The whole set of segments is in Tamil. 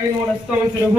ونستغفره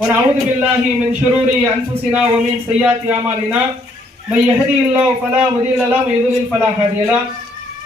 ونعوذ بالله من شرور انفسنا ومن سيئات اعمالنا من يهده الله فلا مضل له ومن يضلل فلا هادي له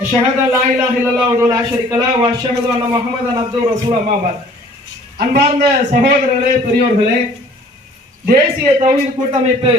اشهد ان لا اله الا الله وحده لا شريك له واشهد ان محمدا عبده ورسوله اما بعد. அன்பார்ந்த சகோதரர்களே, பெரியோர்களே, தேசிய தௌஹீத் கூட்டமைப்பு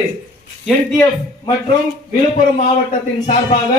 NTF மற்றும் விழுப்புரம் மாவட்டத்தின் சார்பாக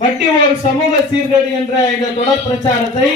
வட்டி ஒரு சமூக சீர்கேடு என்ற இந்த தொடர் பிரச்சாரத்தை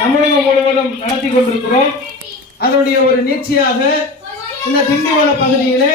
தமிழகம் முழுவதும் நடத்தி கொண்டிருக்கிறோம். அதனுடைய ஒரு நீட்சியாக இந்த திண்டிவன பகுதியிலே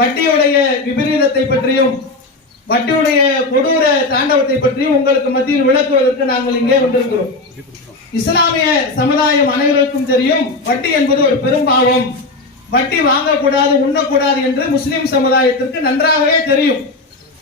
வட்டியுடைய விபரீதத்தை பற்றியும் வட்டியுடைய கொடூர தாண்டவத்தை பற்றியும் உங்களுக்கு மத்தியில் விளக்குவதற்கு நாங்கள் இங்கே வந்திருக்கிறோம். இஸ்லாமிய சமுதாயம் அனைவருக்கும் தெரியும், வட்டி என்பது ஒரு பெரும் பாவம், வட்டி வாங்கக்கூடாது, உண்ணக்கூடாது என்று முஸ்லிம் சமுதாயத்திற்கு நன்றாகவே தெரியும்.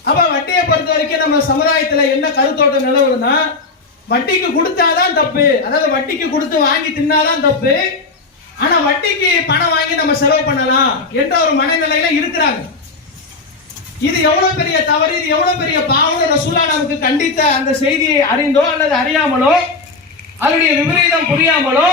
அப்ப வட்டியை பொறுத்த வரைக்கும் நம்ம சமுதாயத்துல என்ன கருத்தோட்டம் நிலவுதுன்னா, வட்டிக்கு கொடுத்தாதான் தப்பு, அதாவது வட்டிக்கு கொடுத்து வாங்கி தின்னாதான் தப்பு, ஆனா வட்டிக்கு பணம் வாங்கி நம்ம செலவு பண்ணலாம் என்ற ஒரு மனநிலையில இருக்கிறாங்க. இது எவ்வளவு பெரிய தவறு, இது எவ்வளவு பெரிய பாவம் ரசூலுல்லாஹ் நமக்கு கண்டித்த அந்த செய்தியை அறிந்தோ அல்லது அறியாமலோ அதனுடைய விபரீதம் புரியாமலோ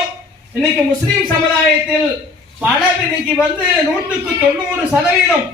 இன்னைக்கு முஸ்லிம் சமுதாயத்தில் பலர் இன்னைக்கு 100%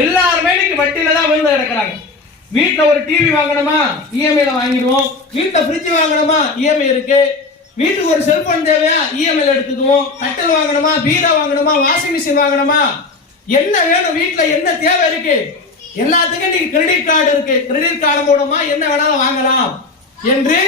எல்லாருமே இன்னைக்கு வட்டியில தான் விழுந்து கிடக்குறாங்க. வீட்டுல ஒரு டிவி வாங்கணுமா, இஎம்ஐல வாங்கிடுவோம். வீட்டுல ஃப்ரிட்ஜ் வாங்கணுமா, இஎம்ஐ இருக்கு. வீட்டுக்கு ஒரு செல்போன் தேவையா, இஎம்ஐல எடுத்துக்குவோம். கட்டில் வாங்கணுமா, பீரோ வாங்கணுமா, வாஷிங் மிஷின் வாங்கணுமா, என்ன வேணும், வீட்டுல என்ன தேவை இருக்கு, எல்லாத்துக்கும் இன்னைக்கு கிரெடிட் கார்டு இருக்கு. கிரெடிட் கார்டு மூலமா என்ன வேணாலும் வாங்கலாம் என்று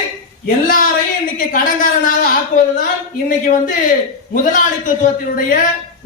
எல்லாரையும் இன்னைக்கு கடன்காரனாக ஆக்குவதுதான் இன்னைக்கு முதலாளித்துவத்தினுடைய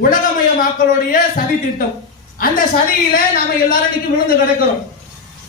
உலகமயமாக்கலுடைய சதி திட்டம். அந்த சதியில நாம எல்லாரும் இன்னைக்கு விழுந்து கிடக்கிறோம்.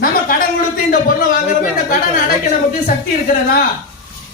நம்ம கடன் கொடுத்து இந்த பொருளை வாங்குறோம், இந்த கடன் அடைக்க நமக்கு சக்தி இருக்கிறதா,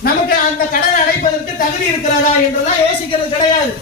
நமக்கு அந்த கடன் அடைப்பதற்கு தகுதி இருக்கிறதா என்றெல்லாம் யோசிக்கிறது கிடையாது.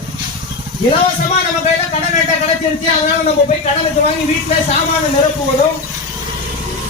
இலவசமா நம்ம கையில கடன் வேட்டை கிடைச்சிருச்சு, அதனால நம்ம போய் கடனுக்கு வாங்கி வீட்டுல சாமான நிரப்புவதும்,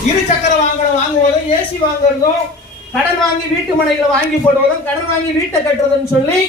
இரு சக்கர வாங்குவதும், ஏசி வாங்குறதும், கடன் வாங்கி வீட்டு மனைகளை வாங்கி போடுவதும், கடன் வாங்கி வீட்டை கட்டுறதுன்னு சொல்லி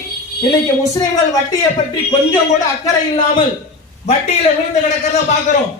இன்னைக்கு முஸ்லிம்கள் வட்டியை பற்றி கொஞ்சம் கூட அக்கறை இல்லாமல் வட்டியில விழுந்து கிடக்கிறத பாக்குறோம்.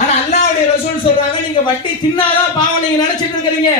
ஆனா அல்லாஹ்வுடைய ரசூல் சொல்றாங்க, நீங்க வட்டி தின்னாதான் பாவம் நீங்க நினைச்சிட்டு இருக்கிறீங்க.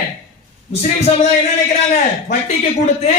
முஸ்லிம் சமுதாயம் என்ன நினைக்கிறாங்க, வட்டிக்கு கொடுத்து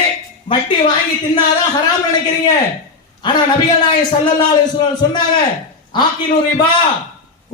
வட்டி வாங்கி தின்னாதான் ஹராம் நினைக்கிறீங்க. ஆனா நபிகள் நாயகம் ஸல்லல்லாஹு அலைஹி வஸல்லம் சொன்னாங்க, ஆக்கிலு ரிபா,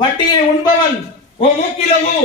வட்டியை உண்பவன், ஓ மூக்கிலஹு,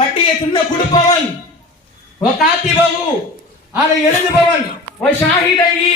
வட்டியை தின்ன கொடுப்பவன், ஓ காத்திபஹு, அதை எழுதுபவன், ஓ ஷாஹிதைஹி,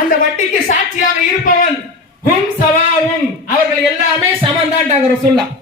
அந்த வட்டிக்கு சாட்சியாக இருப்பவன், ஹும் சவாவுன், அவர்கள் எல்லாமே சமந்தான்டாங்க ரசூலுல்லாஹ்.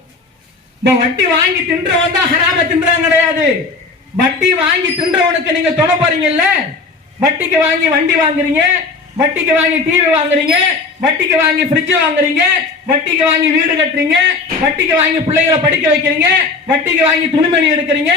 இந்த வட்டி வாங்கி தின்றவன் தான் ஹராம தின்றான் கிடையாது. வட்டி வாங்கி தின்றவனுக்கு நீங்க தொட போறீங்கல்ல, வட்டிக்கு வாங்கி வண்டி வாங்குறீங்க, வட்டிக்கு வாங்கி டிவி வாங்குறீங்க, வட்டிக்கு வாங்கி ஃப்ரிட்ஜ் வாங்குறீங்க, வட்டிக்கு வாங்கி வீடு கட்டுறீங்க, வட்டிக்கு வாங்கி பிள்ளைகளை படிக்க வைக்கிறீங்க, வட்டிக்கு வாங்கி துணிமணி எடுக்கிறீங்க.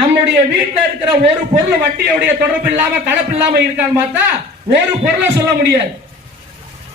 நம்முடைய வீட்டுல இருக்கிற ஒரு பொருள் வட்டியோடைய தொடர்பு இல்லாம கலப்பு இல்லாம இருக்கான்னு பார்த்தா ஒரு பொருளை சொல்ல முடியாது.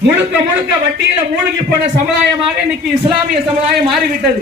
முழுக்க முழுக்க வட்டியில மூழ்கி போன சமுதாயமாக இன்னைக்கு இஸ்லாமிய சமுதாயம் மாறிவிட்டது.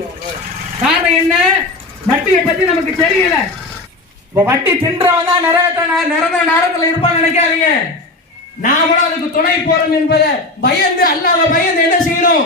காரணம் என்ன, வட்டியை பத்தி நமக்கு தெரியல. வட்டி தின்றவன் தான் நரகத்துல இருப்பான்னு நினைக்காதீங்க. நாமளும் அதுக்கு துணை போறோம் என்பதை பயந்து, அல்லாஹ்வை பயந்து என்ன செய்யணும்,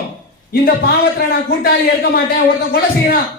இந்த பாவத்துல நான் கூட்டாளி இருக்க மாட்டேன். ஒருத்தன் கொலை செய்யறான்,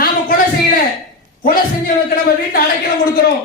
நாம கொலை செய்யல, கொலை செஞ்சவனுக்கு நம்ம வீட்டை அடைக்கலம் கொடுக்கிறோம்,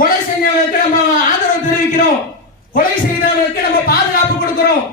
கொலை செஞ்சவனுக்கு நம்ம ஆதரவு தெரிவிக்கிறோம், கொலை செய்தவனுக்கு நம்ம பாதுகாப்பு கொடுக்கிறோம்,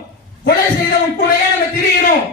கொலை செய்தவன் கூடயே நம்ம திரிகிறோம்,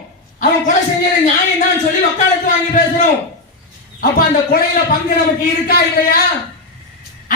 அவன் கொலை செஞ்சது நியாயம் தான் சொல்லி வக்காலத்து வாங்கி பேசுறோம். அப்ப அந்த கொலையில பங்கு நமக்கு இருக்கா இல்லையா?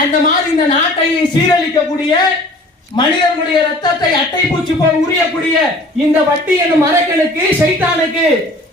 அந்த மாதிரி இந்த நாட்டை சீரழிக்கக்கூடிய, மனிதர்களுடைய ரத்தத்தை அட்டை பூச்சி போல் உரியக்கூடிய இந்த வட்டி என்னும் மரக்கனுக்கு, சைத்தானுக்கு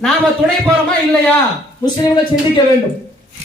நாம துணை போறோமா இல்லையா? முஸ்லிம்கள் சிந்திக்க வேண்டும்.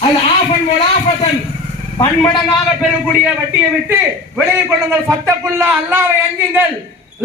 அது ஆஃபன் முலாஃபத்தன், பன்மடங்காக பெறக்கூடிய வட்டியை விட்டு விலகிக் கொள்ளுங்கள். ஃபத்தகுல்லா, அல்லாஹ்வை அஞ்சுங்கள்.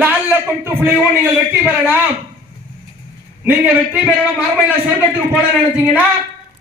லஅல்லக்கும் துஃப்லிஹூன், நீங்கள் வெற்றி பெறலாம். நீங்க வெற்றி பெறணும், மறுமையில சொர்க்கத்துக்கு போட நினைச்சீங்கன்னா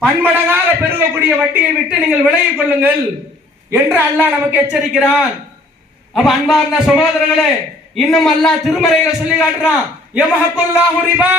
பன்மடங்காக பெருகக்கூடிய வட்டியை விட்டு நீங்கள் விலகிக் கொள்ளுங்கள் என்று அல்லாஹ் நமக்கு எச்சரிக்கிறான். அப்ப அன்பார்ந்த சகோதரர்களே, இன்னும் அல்லாஹ் திருமறையில சொல்லி காட்டுறான், யமஹக்குல்லாஹு ரிபா,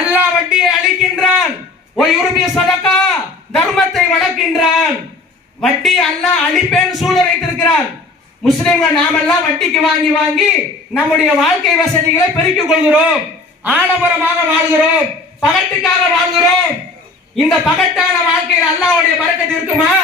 அல்லாஹ் வட்டியை அழிக்கின்றான், வ யுர்பி ஸதகா, தர்மத்தை வளர்க்கின்றான். வட்டி அல்லாஹ் அழிப்பேன் சூழல் வைத்திருக்கிறான். முஸ்லிம்கள் நாமெல்லாம் வட்டிக்கு வாங்கி வாங்கி நம்முடைய வாழ்க்கை வசதிகளை பெருக்கிக் கொள்கிறோம், ஆடம்பரமாக வாழ்கிறோம், பகட்டுக்காக வாழ்கிறோம். இந்த பகட்டான வாழ்க்கையில் அல்லாஹ்வுடைய பரக்கத்து இருக்குமா?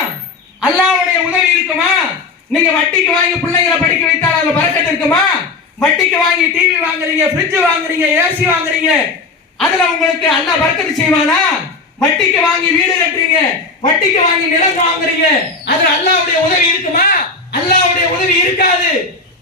அல்லாஹ்வுடைய உதவி இருக்குமா? நீங்க வட்டிக்கு வாங்கி பிள்ளைகளை படிக்க வைத்தால் அதுல பரக்கத்து இருக்குமா? வட்டிக்கு வாங்கி டிவி வாங்குறீங்க, ஃப்ரிட்ஜ் வாங்குறீங்க, ஏசி வாங்குறீங்க, அதுல உங்களுக்கு அல்லாஹ் பரக்கத்து செய்வானா? வட்டிக்கு வாங்கி வீடு கட்டுறீங்க, வட்டிக்கு வாங்கி நிலம் வாங்குறீங்க, அதுல அல்லாஹ்வுடைய உதவி இருக்குமா? அல்லாஹ்வுடைய உதவி இருக்காது.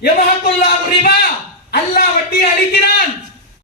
யமஹக்குல்லாஹு ரிபா, அல்லாஹ் வட்டியை அழிக்கிறான்.